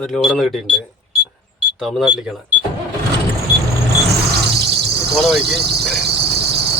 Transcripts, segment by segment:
ഒരു ലോഡൊന്ന് കിട്ടിയിട്ടുണ്ട്. തമിഴ്നാട്ടിലേക്കാണ്. പോണ വഴിക്ക്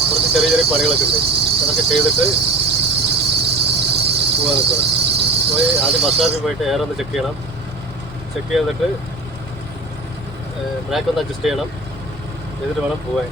കുറച്ച് ചെറിയ ചെറിയ പണികളൊക്കെ ഉണ്ട്. അതൊക്കെ ചെയ്തിട്ട് പോകാൻ നിൽക്കണം. പോയി ആദ്യം ബസ് സ്റ്റാൻഡിൽ പോയിട്ട് എയർ ഒന്ന് ചെക്ക് ചെയ്യണം. ചെക്ക് ചെയ്തിട്ട് ബ്രേക്ക് ഒന്ന് അഡ്ജസ്റ്റ് ചെയ്യണം. ചെയ്തിട്ട് വേണം പോകാൻ.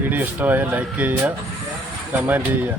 വീഡിയോ ഇഷ്ടമായാൽ ലൈക്ക് ചെയ്യുക, കമൻറ്റ് ചെയ്യുക.